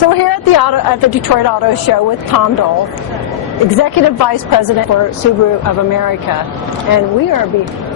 So we're here at the Detroit Auto Show with Tom Dole, Executive Vice President for Subaru of America, and we are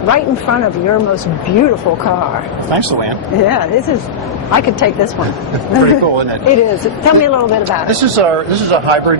right in front of your most beautiful car. Thanks, Luann. Yeah, I could take this one. Pretty cool, isn't it? It is. Tell me a little bit about it. This is a hybrid,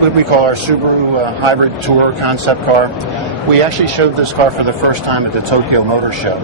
what we call our Subaru hybrid tour concept car. We actually showed this car for the first time at the Tokyo Motor Show,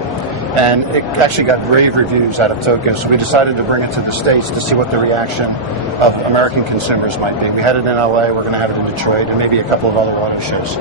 and it actually got rave reviews out of Tokyo, so we decided to bring it to the States to see what the reaction of American consumers might be. We had it in LA, we're going to have it in Detroit, and maybe a couple of other auto shows.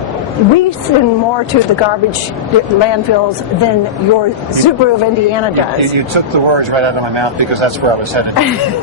We send more to the garbage landfills than your Subaru of Indiana does. You took the words right out of my mouth, because that's where I was headed.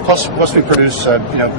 Plus we produce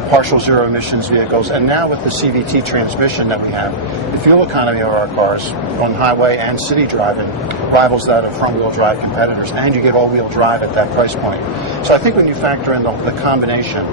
partial zero emissions vehicles, and now with the CVT transmission that we have, the fuel economy of our cars on highway and city driving rivals that of front-wheel drive competitors, and you get all-wheel drive at that price point. So I think when you factor in the combination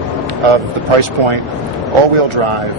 of the price point, all-wheel drive,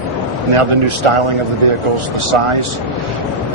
now the new styling of the vehicles, the size,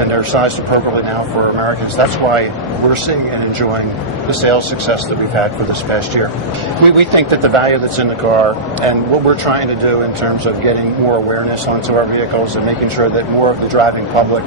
and they're sized appropriately now for Americans, that's why we're seeing and enjoying the sales success that we've had for this past year. We think that the value that's in the car and what we're trying to do in terms of getting more awareness onto our vehicles and making sure that more of the driving public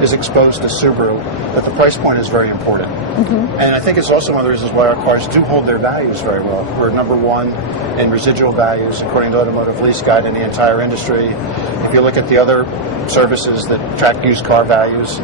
is exposed to Subaru, but the price point is very important. Mm-hmm. And I think it's also one of the reasons why our cars do hold their values very well. We're number one in residual values, according to Automotive Lease Guide, in the entire industry. If you look at the other services that track used car values,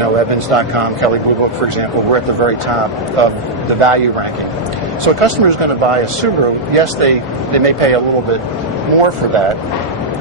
Evans.com, Kelley Blue Book, for example, we're at the very top of the value ranking. So a customer who's going to buy a Subaru, yes, they may pay a little bit more for that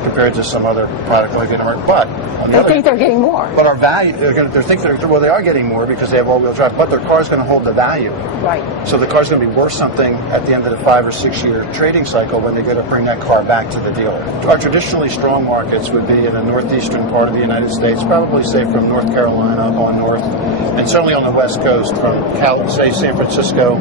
compared to some other product like it, but they think they're getting more. But our value, they are getting more because they have all-wheel drive, but their car is going to hold the value. Right. So the car is going to be worth something at the end of the 5 or 6 year trading cycle when they get to bring that car back to the dealer. Our traditionally strong markets would be in the northeastern part of the United States, probably say from North Carolina on north, and certainly on the west coast from San Francisco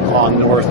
on north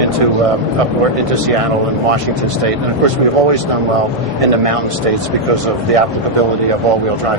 into up north into Seattle and Washington State. And of course we've always done well in the mountain states because of the applicability of all-wheel drive.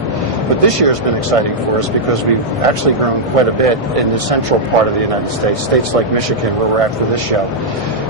But this year has been exciting for us because we've actually grown quite a bit in the central part of the United States, states like Michigan, where we're at for this show.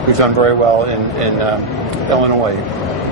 We've done very well in Illinois,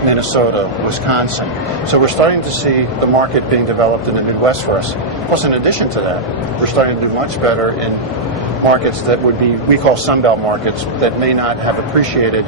Minnesota, Wisconsin. So we're starting to see the market being developed in the Midwest for us. Plus, in addition to that, we're starting to do much better in markets that would be, we call Sunbelt markets, that may not have appreciated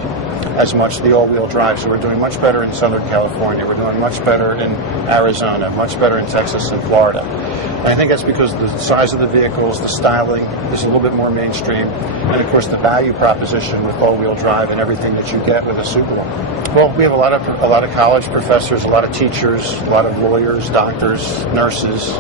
as much the all-wheel drive. So we're doing much better in Southern California. We're doing much better in Arizona, much better in Texas and Florida. And I think that's because the size of the vehicles, the styling is a little bit more mainstream, and of course the value proposition with all-wheel drive and everything that you get with a Subaru. Well, we have a lot of college professors, a lot of teachers, a lot of lawyers, doctors, nurses,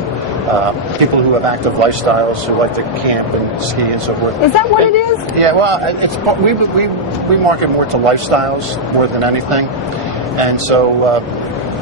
people who have active lifestyles, who like to camp and ski and so forth. Is that what it is? Yeah, well, we market more to lifestyles more than anything, and so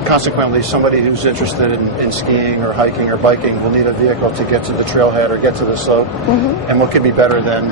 consequently, somebody who's interested in skiing or hiking or biking will need a vehicle to get to the trailhead or get to the slope. Mm-hmm. And what could be better than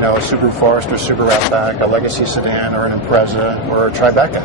a Subaru Forester, Subaru Outback, a Legacy sedan, or an Impreza, or a Tribeca.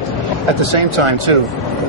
At the same time, too,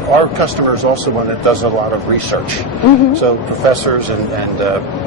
our customer is also one that does a lot of research. Mm-hmm. So professors and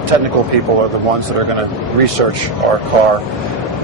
technical people are the ones that are going to research our car,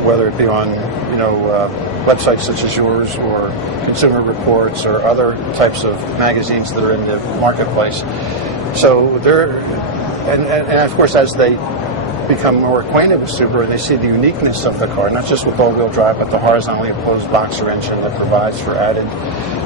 whether it be on websites such as yours or Consumer Reports or other types of magazines that are in the marketplace. So and of course, as they become more acquainted with Subaru and they see the uniqueness of the car, not just with all-wheel drive, but the horizontally opposed boxer engine that provides for added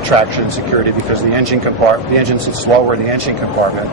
traction and security, because the engine sits lower in the engine compartment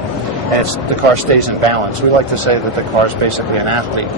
and the car stays in balance. We like to say that the car is basically an athlete.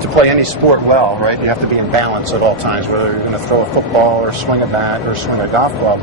To play any sport well, right, you have to be in balance at all times, whether you're going to throw a football or swing a bat or swing a golf club.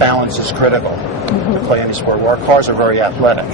Balance is critical to play any sport. Well, our cars are very athletic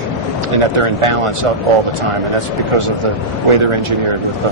in that they're in balance all the time, and that's because of the way they're engineered with the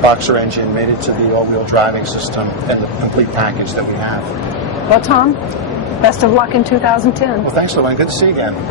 boxer engine mated to the all-wheel driving system and the complete package that we have. Well, Tom, best of luck in 2010. Well, thanks, Lorraine. Good to see you again.